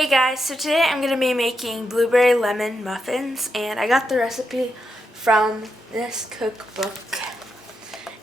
Hey guys, so today I'm going to be making blueberry lemon muffins, and I got the recipe from this cookbook,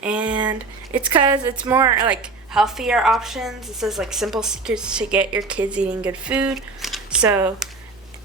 and it's because it's more like healthier options. It says like simple secrets to get your kids eating good food, so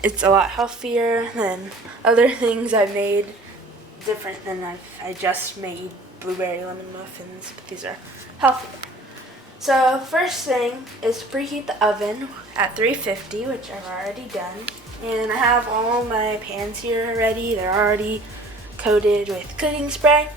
it's a lot healthier than other things I've made, different than I just made blueberry lemon muffins, but these are healthier. So first thing is to preheat the oven at 350, which I've already done. And I have all my pans here ready. They're already coated with cooking spray.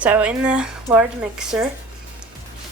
So in the large mixer,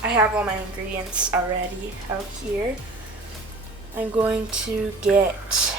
I have all my ingredients already out here. I'm going to get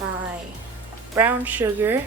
my brown sugar.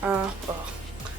I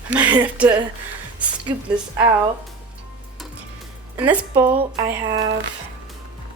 might have to scoop this out. In this bowl, I have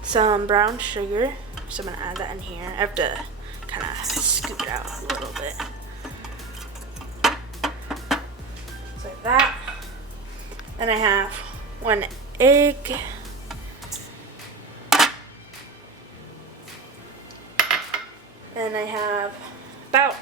some brown sugar, so I'm going to add that in here. I have to kind of scoop it out a little bit. So like that. Then I have 1 egg. Then I have about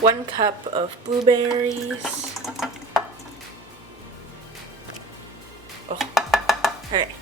1 cup of blueberries. Okay.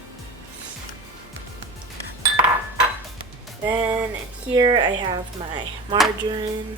Then here I have my margarine.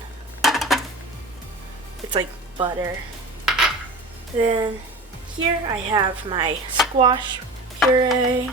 It's like butter. Then here I have my squash puree.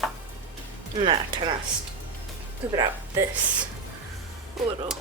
I'm gonna kind of scoop it out this little.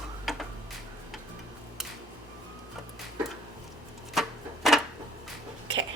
Okay.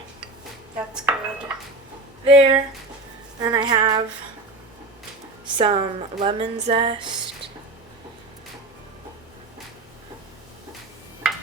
That's good there. Then I have some lemon zest.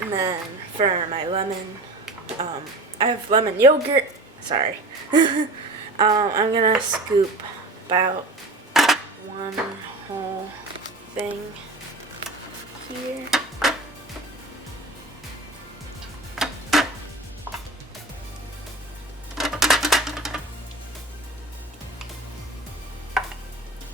And then for my lemon, I have lemon yogurt. Sorry. I'm gonna scoop about 1 whole thing here.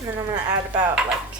And then I'm going to add about like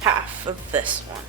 half of this one.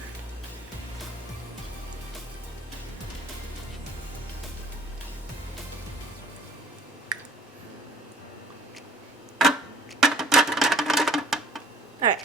Alright,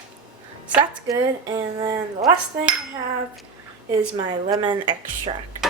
so that's good. And then the last thing I have is my lemon extract.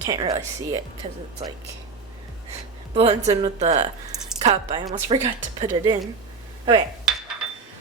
Can't really see it because it's like blends in with the cup. I almost forgot to put it in. Okay.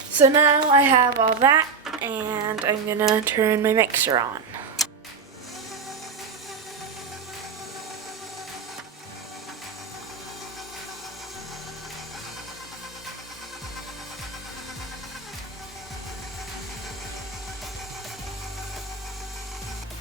So now I have all that, and I'm gonna turn my mixer on.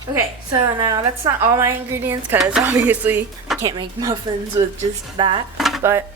Okay, so now that's not all my ingredients because obviously I can't make muffins with just that, but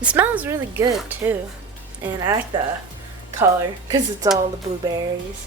it smells really good too, and I like the color because it's all the blueberries.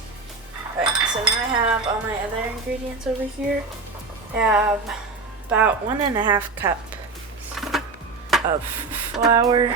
Alright, so now I have all my other ingredients over here. I have about 1.5 cups of flour.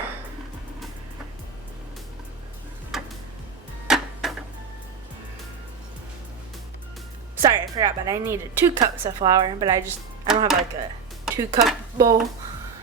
Sorry, I forgot, but I needed 2 cups of flour, but I don't have like a 2-cup bowl,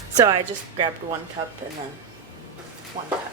so I just grabbed 1 cup and then 1 cup.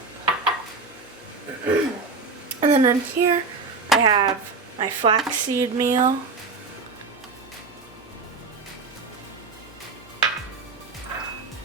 And then in here, I have my flaxseed meal.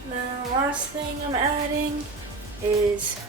The last thing I'm adding is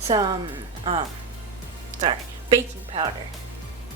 some, baking powder.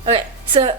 Okay, so,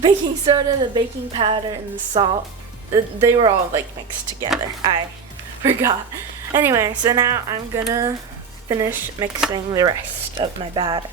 baking soda, the baking powder, and the salt, they were all, like, mixed together. I forgot. Anyway, so now I'm gonna finish mixing the rest of my batter.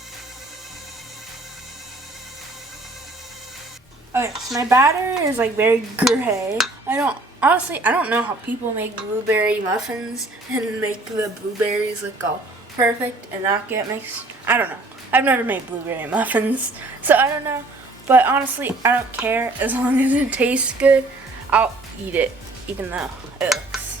Okay, so my batter is like very gray. I don't honestly, I don't know how people make blueberry muffins and make the blueberries look all perfect and not get mixed. I don't know. I've never made blueberry muffins, so I don't know. But honestly, I don't care. As long as it tastes good, I'll eat it, even though it looks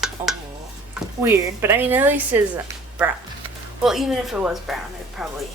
weird. But I mean, at least it's brown. Well, even if it was brown, it probably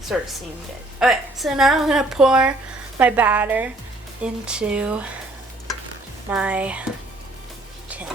sort of seemed good. Okay, so now I'm going to pour my batter into my tin.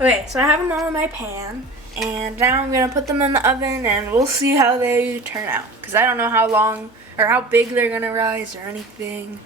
Okay, so I have them all in my pan, and now I'm going to put them in the oven, and we'll see how they turn out. Because I don't know how long or how big they're going to rise or anything.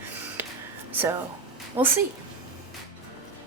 So, we'll see.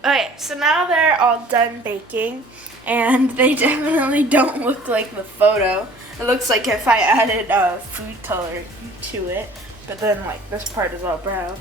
Okay, so now they're all done baking, and they definitely don't look like the photo. It looks like if I added food color to it, but then like this part is all brown.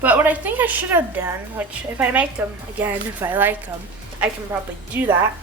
But what I think I should have done, which if I make them again, if I like them, I can probably do that.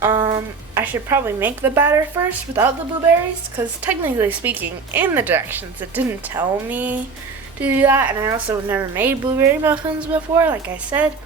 I should probably make the batter first without the blueberries, because technically speaking, in the directions it didn't tell me to do that, and I also never made blueberry muffins before, like I said.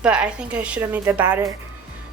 But I think I should have made the batter,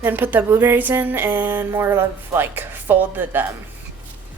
then put the blueberries in, and more of like folded them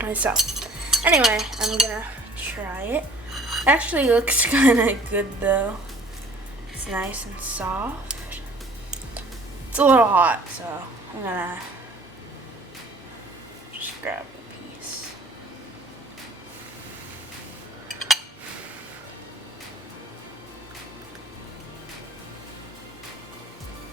myself. Anyway, I'm gonna try it. Actually looks kind of good though. It's nice and soft. It's a little hot, so I'm gonna just grab a piece.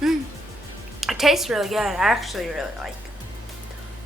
It tastes really good. I actually really like it.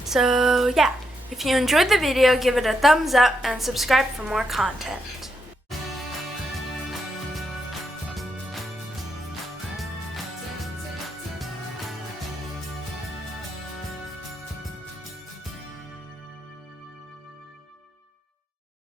So yeah, if you enjoyed the video, give it a thumbs up and subscribe for more content.